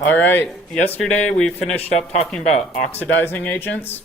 All right, yesterday we finished up talking about oxidizing agents.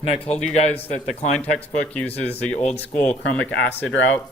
And I told you guys that the Klein textbook uses the old school chromic acid route.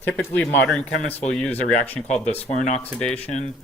Typically, modern chemists will use a reaction called the Swern oxidation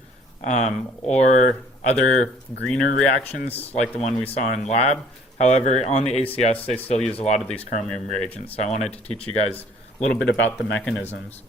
or other greener reactions like the one we saw in lab. However, on the ACS, they still use a lot of these chromium reagents. So I wanted to teach you guys a little bit about the mechanisms.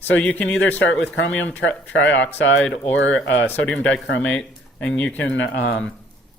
So you can either start with chromium trioxide or sodium dichromate, and you can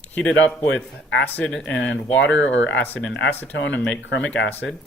heat it up with acid and water or acid and acetone and make chromic acid.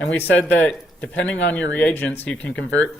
And we said that depending on your reagents, you can convert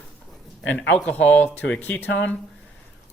an alcohol to a ketone,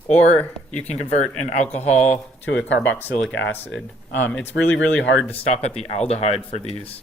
or you can convert an alcohol to a carboxylic acid. It's really, really hard to stop at the aldehyde for these.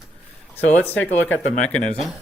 So let's take a look at the mechanism.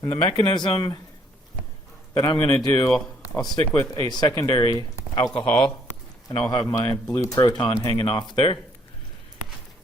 And the mechanism that I'm going to do, I'll stick with a secondary alcohol, and I'll have my blue proton hanging off there.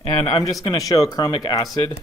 And I'm just going to show chromic acid.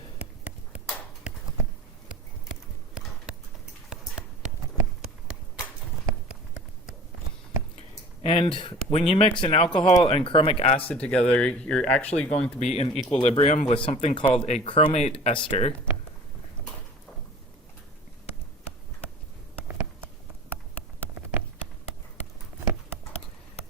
And when you mix an alcohol and chromic acid together, you're actually going to be in equilibrium with something called a chromate ester.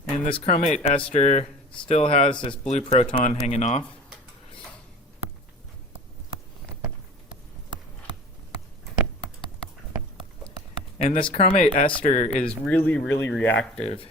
And this chromate ester still has this blue proton hanging off. And this chromate ester is really, really reactive.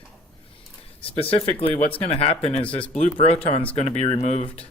Specifically, what's going to happen is this blue proton is going to be removed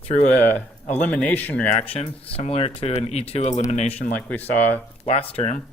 through an elimination reaction, similar to an E2 elimination like we saw last term.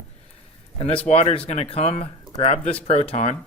And this water is going to come, grab this proton.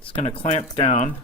It's going to clamp down,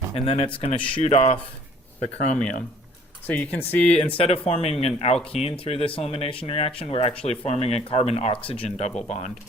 and then it's going to shoot off the chromium. So you can see instead of forming an alkene through this elimination reaction, we're actually forming a carbon-oxygen double bond.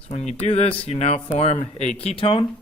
So when you do this, you now form a ketone,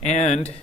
and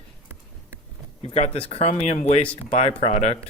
you've got this chromium waste byproduct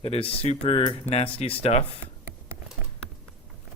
that is super nasty stuff.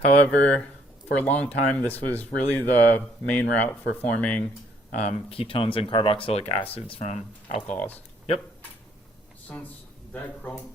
However, for a long time, this was really the main route for forming ketones and carboxylic acids from alcohols. Yep? Since that chromium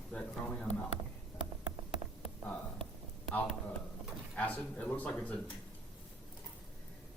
acid, it looks like it's a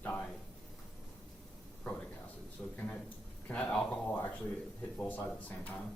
diprotic acid. So can that alcohol actually hit both sides at the same time?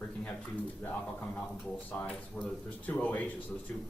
Or can you have the alcohol coming out on both sides? Where there's two OHs, so there's two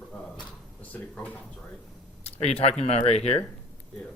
acidic protons, right? Are you talking about right here? Yeah.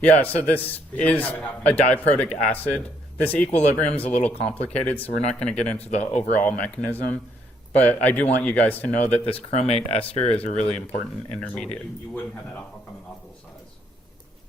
Yeah, so this is a diprotic acid. This equilibrium is a little complicated, so we're not going to get into the overall mechanism. But I do want you guys to know that this chromate ester is a really important intermediate. So you wouldn't have that alcohol coming off both sides?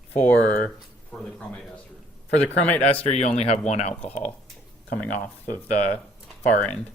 For the chromate ester? For the chromate ester, you only have one alcohol coming off of the far end.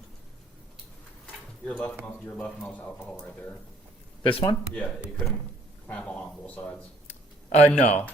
Your leftmost alcohol right there. This one? Yeah, it couldn't clamp on both sides. No.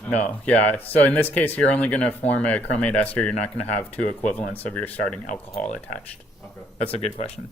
Yeah. So in this case, you're only going to form a chromate ester. You're not going to have two equivalents of your starting alcohol attached. Okay. That's a good question.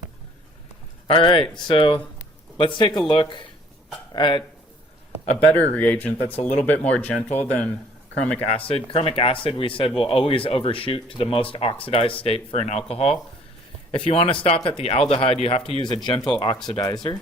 All right. So let's take a look at a better reagent that's a little bit more gentle than chromic acid. Chromic acid, we said, will always overshoot to the most oxidized state for an alcohol. If you want to stop at the aldehyde, you have to use a gentle oxidizer.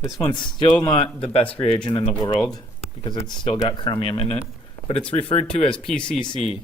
This one's still not the best reagent in the world because it's still got chromium in it, but it's referred to as PCC.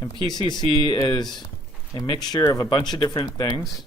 And PCC is a mixture of a bunch of different things.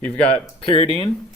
You've got pyridine,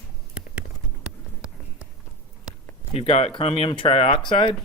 you've got chromium trioxide,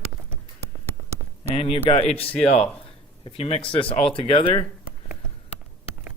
and you've got HCl. If you mix this all together,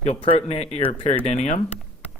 you'll protonate your pyridinium,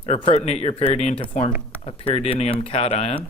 or protonate your pyridine to form a pyridinium cation.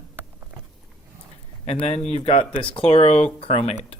And then you've got this chlorochromate.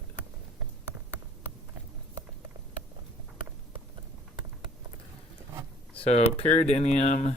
So pyridinium,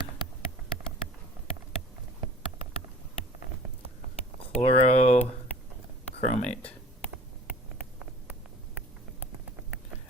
chlorochromate.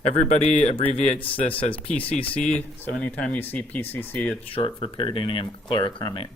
Everybody abbreviates this as PCC, so anytime you see PCC, it's short for pyridinium chlorochromate.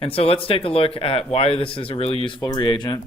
And so let's take a look at why this is a really useful reagent.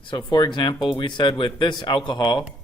So for example, we said with this alcohol,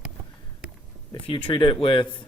if you treat it with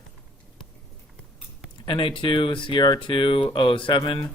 Na2Cr2O7,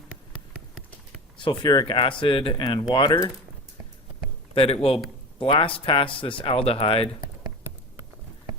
sulfuric acid, and water, that it will blast past this aldehyde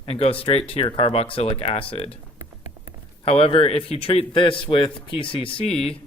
and go straight to your carboxylic acid. However, if you treat this with PCC,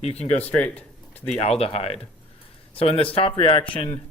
you can go straight to the aldehyde. So in this top reaction,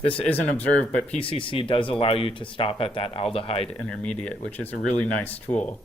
this isn't observed, but PCC does allow you to stop at that aldehyde intermediate, which is a really nice tool.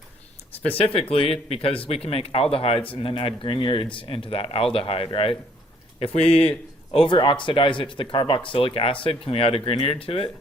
Specifically, because we can make aldehydes and then add Grignards into that aldehyde, right? If we over-oxidize it to the carboxylic acid, can we add a Grignard to it?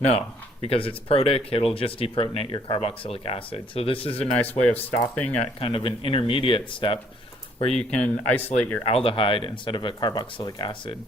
No, because it's protic, it'll just deprotonate your carboxylic acid. So this is a nice way of stopping at kind of an intermediate step where you can isolate your aldehyde instead of a carboxylic acid.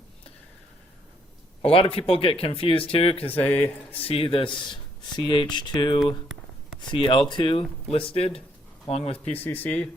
A lot of people get confused too because they see this CH2Cl2 listed along with PCC.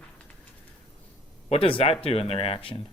What does that do in the reaction?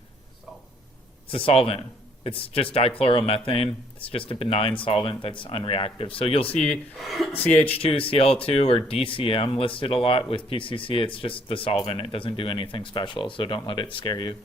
It's a solvent. It's just dichloromethane. It's just a benign solvent that's unreactive. So you'll see CH2Cl2 or DCM listed a lot with PCC. It's just the solvent. It doesn't do anything special, so don't let it scare you.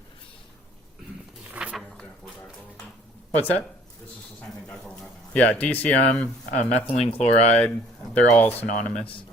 What's that? This is the same thing, dichloromethane. Yeah, DCM, methylene chloride, they're all synonymous.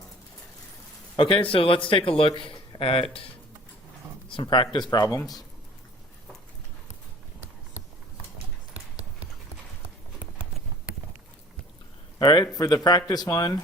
Okay, so let's take a look at some practice problems. All right, for the practice one,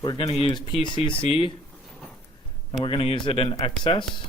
we're going to use PCC, and we're going to use it in excess.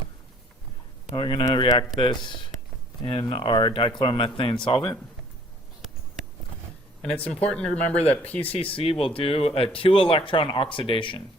And we're going to react this in our dichloromethane solvent. And it's important to remember that PCC will do a 2-electron oxidation.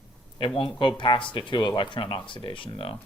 It won't go past a 2-electron oxidation, though.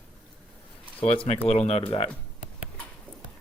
So let's make a little note of that.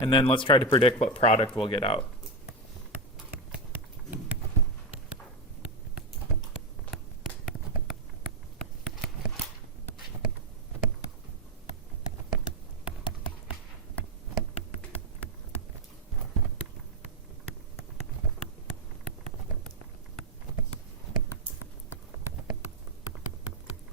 And then let's try to predict what product we'll get out.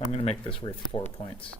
I'm going to make this worth 4 points.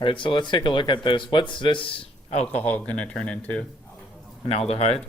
All right, so let's take a look at this. What's this alcohol going to turn into? An aldehyde.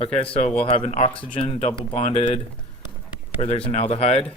Okay, so we'll have an oxygen double bonded where there's an aldehyde.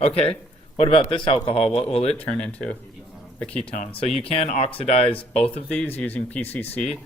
Okay, what about this alcohol? What will it turn into? A ketone. So you can oxidize both of these using PCC.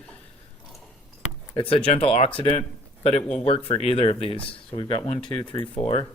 It's a gentle oxidant, but it will work for either of these. So we've got 1, 2, 3, 4.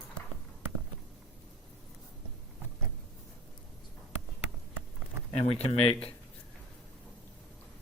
And we can make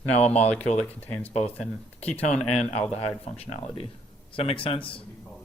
now a molecule that contains both in ketone and aldehyde functionality. Does that make sense? What do you call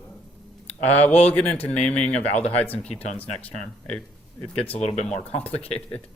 that? We'll get into naming of aldehydes and ketones next term. It gets a little bit more complicated.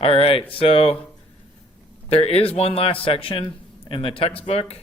All right, so there is one last section in the textbook,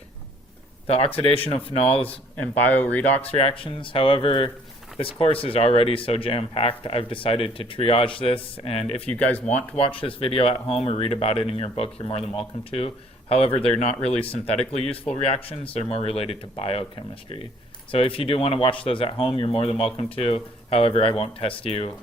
the oxidation of phenols and bioredox reactions. However, this course is already so jam-packed, I've decided to triage this, and if you guys want to watch this video at home or read about it in your book, you're more than welcome to. However, they're not really synthetically useful reactions, they're more related to biochemistry. So if you do want to watch those at home, you're more than welcome to. However, I won't test you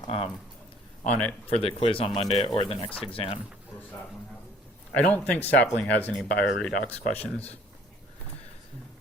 on it for the quiz on Monday or the next exam. Will Sapling have it? I don't think Sapling has any bioredox questions.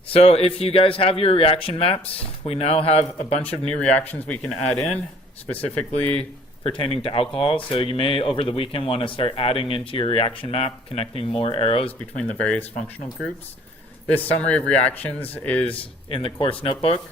So if you guys have your reaction maps, we now have a bunch of new reactions we can add in, specifically pertaining to alcohol. So you may, over the weekend, want to start adding into your reaction map, connecting more arrows between the various functional groups. This summary of reactions is in the course notebook.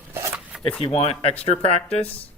If you want extra practice,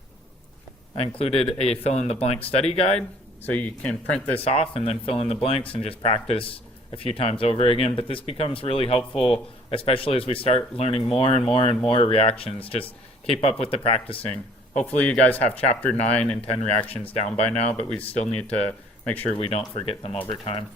I included a fill-in-the-blank study guide. So you can print this off and then fill in the blanks and just practice a few times over again. But this becomes really helpful, especially as we start learning more and more and more reactions. Just keep up with the practicing. Hopefully you guys have chapter 9 and 10 reactions down by now, but we still need to make sure we don't forget them over time.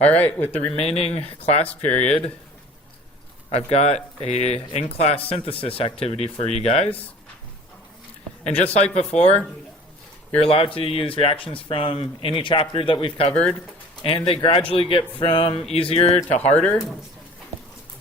All right, with the remaining class period, I've got a in-class synthesis activity for you guys. And just like before, you're allowed to use reactions from any chapter that we've covered, and they gradually get from easier to harder.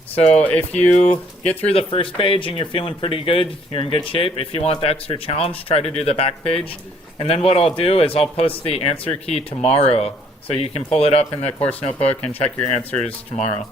So if you get through the first page and you're feeling pretty good, you're in good shape. If you want the extra challenge, try to do the back page. And then what I'll do is I'll post the answer key tomorrow, so you can pull it up in the course notebook and check your answers tomorrow.